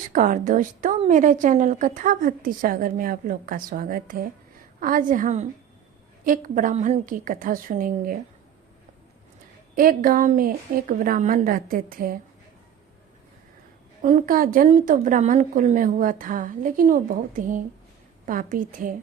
नमस्कार दोस्तों, मेरे चैनल कथा भक्ति सागर में आप लोग का स्वागत है। आज हम एक ब्राह्मण की कथा सुनेंगे। एक गांव में एक ब्राह्मण रहते थे। उनका जन्म तो ब्राह्मण कुल में हुआ था, लेकिन वो बहुत ही पापी थे।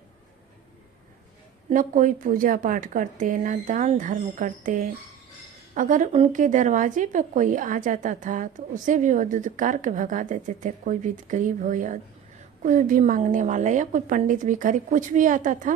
न कोई पूजा पाठ करते, न दान धर्म करते। अगर उनके दरवाजे पर कोई आ जाता था तो उसे भी वो दुदकार के भगा देते थे। कोई भी गरीब हो या कोई भी मांगने वाला या कोई पंडित भिखारी कुछ भी आता था,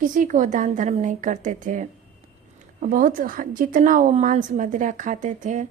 किसी को दान धर्म नहीं करते थे। बहुत जितना वो मांस मदिरा खाते थे,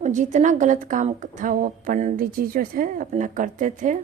जितना गलत काम था वो पंडित जी जो थे अपना करते थे।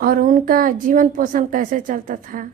और उनका जीवन पोषण कैसे चलता था,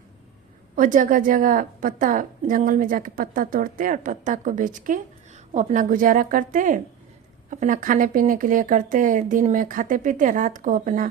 वो जगह जगह पत्ता, जंगल में जाके पत्ता तोड़ते और पत्ता को बेच के वो अपना गुजारा करते, अपना खाने पीने के लिए करते। दिन में खाते पीते, रात को अपना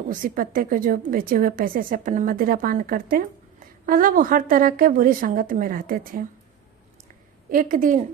उसी पत्ते को जो बेचे हुए पैसे से अपना मदिरा पान करते। मतलब वो हर तरह के बुरी संगत में रहते थे। एक दिन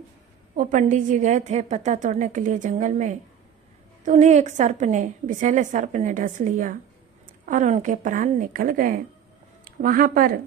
वो पंडित जी गए थे पत्ता तोड़ने के लिए जंगल में, तो उन्हें एक सर्प ने, विषैले सर्प ने डस लिया और उनके प्राण निकल गए। वहाँ पर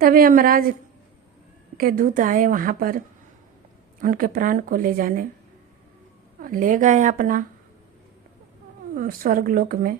तभी यमराज के दूत आए, वहाँ पर उनके प्राण को ले गए अपना स्वर्गलोक में।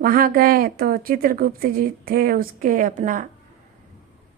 वहाँ गए तो चित्रगुप्त जी थे, उसके अपना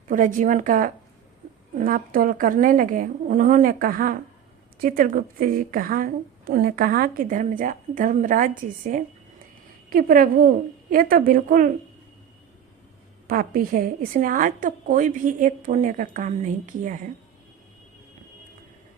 पूरा जीवन का नाप तोल करने लगे। उन्होंने कहा, चित्रगुप्त जी उन्हें कहा कि धर्मराज जी से कि प्रभु, ये तो बिल्कुल पापी है। इसने आज तो कोई भी एक पुण्य का काम नहीं किया है,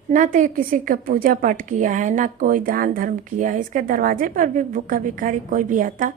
ना तो किसी का पूजा पाठ किया है, ना कोई दान धर्म किया है। इसके दरवाजे पर भी भूखा भिखारी कोई भी आता,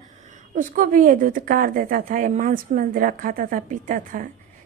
उसको भी ये दुत्कार देता था, ये मांस मदिरा खाता था, पीता था।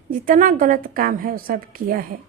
जितना गलत काम है वो सब किया है।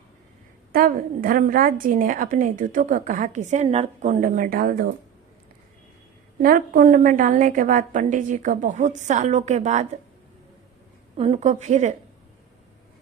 तब धर्मराज जी ने अपने दूतों को कहा कि इसे नरक कुंड में डाल दो। नरक कुंड में डालने के बाद पंडित जी को बहुत सालों के बाद उनको फिर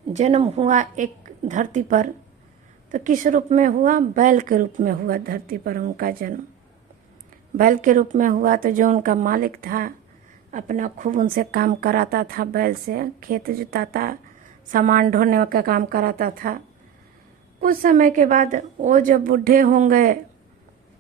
जन्म हुआ एक धरती पर। तो किस रूप में हुआ? बैल के रूप में हुआ धरती पर उनका जन्म। बैल के रूप में हुआ तो जो उनका मालिक था अपना खूब उनसे काम कराता था, बैल से खेत जुताता, सामान ढोने का काम कराता था। कुछ समय के बाद वो जब बूढ़े होंगे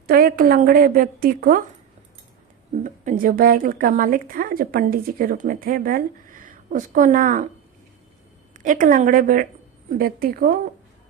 तो एक लंगड़े व्यक्ति को, जो बैल का मालिक था, जो पंडित जी के रूप में थे बैल, उसको ना एक लंगड़े व्यक्ति को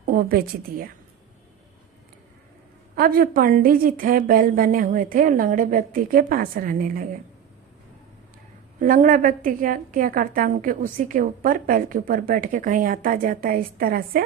वो बेच दिया। अब जो पंडित जी थे बैल बने हुए थे, लंगड़े व्यक्ति के पास रहने लगे। लंगड़ा व्यक्ति क्या करता, उनके उसी के ऊपर, बैल के ऊपर बैठ के कहीं आता जाता, इस तरह से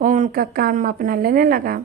वो उनका काम अपना लेने लगा।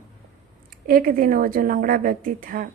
एक दिन वो जो लंगड़ा व्यक्ति था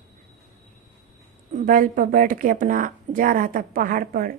बैल पर बैठ के अपना जा रहा था पहाड़ पर,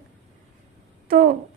तो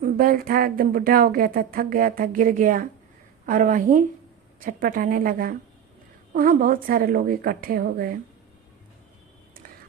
बैल था एकदम बुढ़ा हो गया था, थक गया था, गिर गया और वहीं छटपटाने लगा। वहाँ बहुत सारे लोग इकट्ठे हो गए।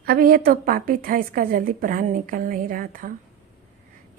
अभी ये तो पापी था, इसका जल्दी प्राण निकल नहीं रहा था,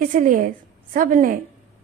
इसलिए सब ने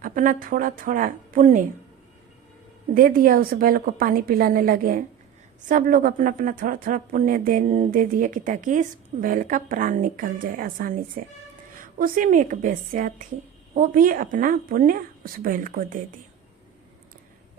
अपना थोड़ा थोड़ा पुण्य दे दिया। उस बैल को पानी पिलाने लगे। सब लोग अपना अपना थोड़ा थोड़ा पुण्य दे दिए कि ताकि इस बैल का प्राण निकल जाए आसानी से। उसी में एक वेश्या थी, वो भी अपना पुण्य उस बैल को दे दी।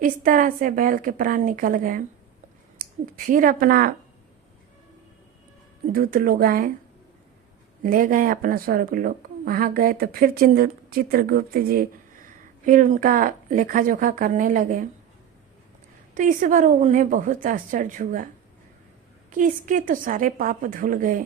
इस तरह से बैल के प्राण निकल गए। फिर अपना दूत लोग आए, ले गए अपना स्वर्गलोक। वहाँ गए तो फिर चित्रगुप्त जी फिर उनका लेखा जोखा करने लगे। तो इस बार उन्हें बहुत आश्चर्य हुआ कि इसके तो सारे पाप धुल गए,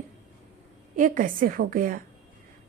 ये कैसे हो गया?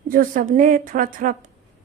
जो सबने थोड़ा थोड़ा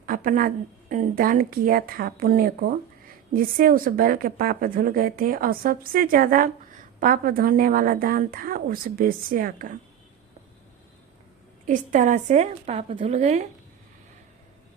अपना दान किया था पुण्य को, जिससे उस बैल के पाप धुल गए थे, और सबसे ज़्यादा पाप धोने वाला दान था उस वेश्या का। इस तरह से पाप धुल गए।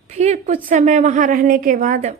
फिर कुछ समय वहाँ रहने के बाद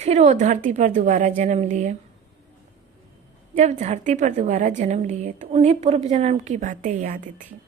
फिर वो धरती पर दोबारा जन्म लिए। जब धरती पर दोबारा जन्म लिए तो उन्हें पूर्व जन्म की बातें याद थी।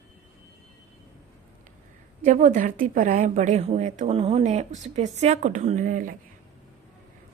जब वो धरती पर आए, बड़े हुए, तो उन्होंने उस वेश्या को ढूंढने लगे।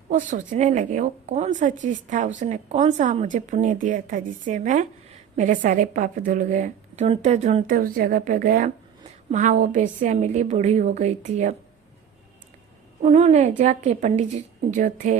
वो सोचने लगे वो कौन सा चीज़ था, उसने कौन सा मुझे पुण्य दिया था जिससे मैं मेरे सारे पाप धुल गए। ढूंढते ढूंढते उस जगह पे गया, वहाँ वो वेश्या मिली, बूढ़ी हो गई थी। अब उन्होंने जाके पंडित जी जो थे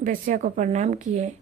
वेश्या को प्रणाम किए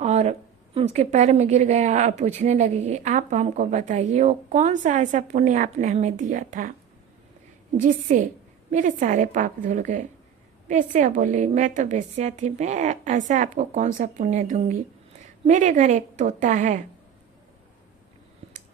और उसके पैर में गिर गया और पूछने लगी कि आप हमको बताइए वो कौन सा ऐसा पुण्य आपने हमें दिया था जिससे मेरे सारे पाप धुल गए। वेश्या बोली, मैं तो वेश्या थी, मैं ऐसा आपको कौन सा पुण्य दूंगी। मेरे घर एक तोता है,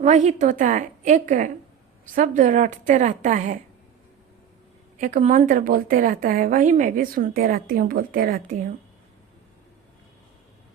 वही तोता एक शब्द रटते रहता है, एक मंत्र बोलते रहता है, वही मैं भी सुनते रहती हूँ, बोलते रहती हूँ,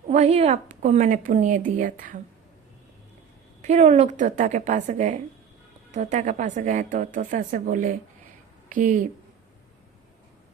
वही आपको मैंने पुण्य दिया था। फिर वो लोग तोता के पास गए। तोता के पास गए तो तोता से बोले कि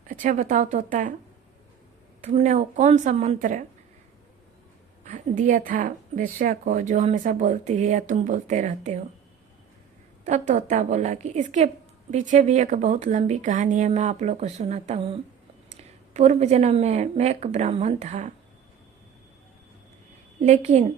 अच्छा बताओ तोता, तुमने वो कौन सा मंत्र दिया था वेश्या को जो हमेशा बोलती है या तुम बोलते रहते हो। तब तोता बोला कि इसके पीछे भी एक बहुत लंबी कहानी है, मैं आप लोग को सुनाता हूँ। पूर्व जन्म में मैं एक ब्राह्मण था, लेकिन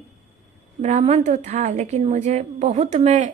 ब्राह्मण तो था लेकिन मुझे बहुत, मैं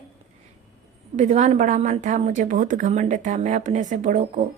विद्वान ब्राह्मण था, मुझे बहुत घमंड था। मैं अपने से बड़ों को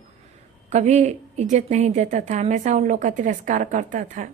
कभी इज्जत नहीं देता था, हमेशा उन लोग का तिरस्कार करता था।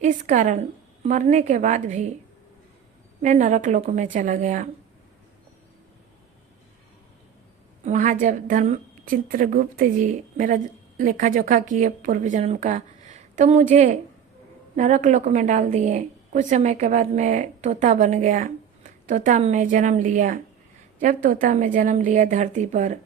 इस कारण मरने के बाद भी मैं नरक लोक में चला गया। वहाँ जब धर्म चित्रगुप्त जी मेरा लेखा जोखा किए पूर्व जन्म का, तो मुझे नरक लोक में डाल दिए। कुछ समय के बाद मैं तोता बन गया, तोता में जन्म लिया। जब तोता में जन्म लिया धरती पर,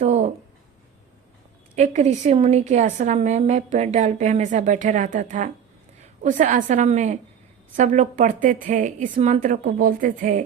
तो एक ऋषि मुनि के आश्रम में मैं डाल पे हमेशा बैठे रहता था। उस आश्रम में सब लोग पढ़ते थे, इस मंत्र को बोलते थे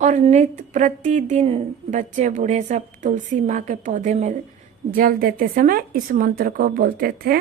और नित्य प्रतिदिन बच्चे बूढ़े सब तुलसी माँ के पौधे में जल देते समय इस मंत्र को बोलते थे।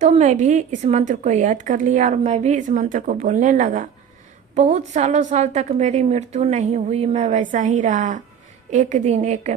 तो मैं भी इस मंत्र को याद कर लिया और मैं भी इस मंत्र को बोलने लगा। बहुत सालों साल तक मेरी मृत्यु नहीं हुई, मैं वैसा ही रहा। एक दिन एक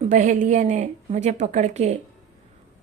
बहेलिया ने मुझे पकड़ के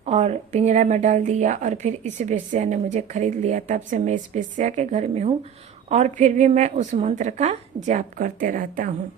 और पिंजरा में डाल दिया और फिर इस वेश्या ने मुझे खरीद लिया। तब से मैं इस वेश्या के घर में हूँ और फिर भी मैं उस मंत्र का जाप करते रहता हूँ।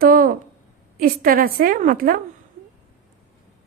तो इस तरह से मतलब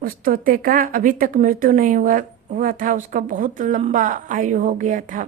उस तोते का अभी तक मृत्यु नहीं हुआ था, उसका बहुत लंबा आयु हो गया था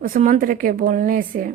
उस मंत्र के बोलने से।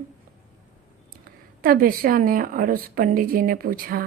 तब वेश्या ने और उस पंडित जी ने पूछा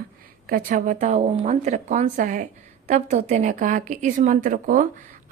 कि अच्छा बताओ वो मंत्र कौन सा है। तब तोते ने कहा कि इस मंत्र को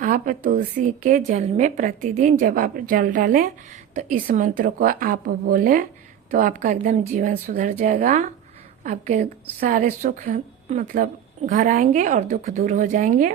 आप तुलसी के जल में प्रतिदिन जब आप जल डालें तो इस मंत्र को आप बोलें तो आपका एकदम जीवन सुधर जाएगा, आपके सारे सुख मतलब घर आएंगे और दुख दूर हो जाएंगे।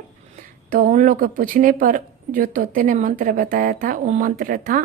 तो उन लोग को पूछने पर जो तोते ने मंत्र बताया था वो मंत्र था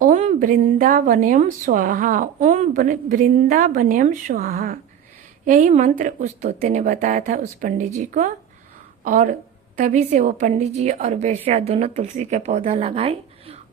ओम वृंदावनम स्वाहा, ओम वृंदावनम स्वाहा। यही मंत्र उस तोते ने बताया था उस पंडित जी को और तभी से वो पंडित जी और वेश्या दोनों तुलसी के पौधा लगाई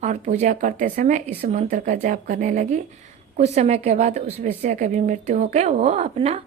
और पूजा करते समय इस मंत्र का जाप करने लगी। कुछ समय के बाद उस वेश्या की भी मृत्यु हो गई, वो अपना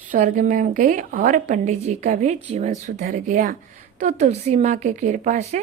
स्वर्ग में गई और पंडित जी का भी जीवन सुधर गया। तो तुलसी माँ की कृपा से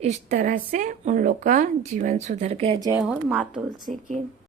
इस तरह से उन लोग का जीवन सुधर गया। जय हो माँ तुलसी की।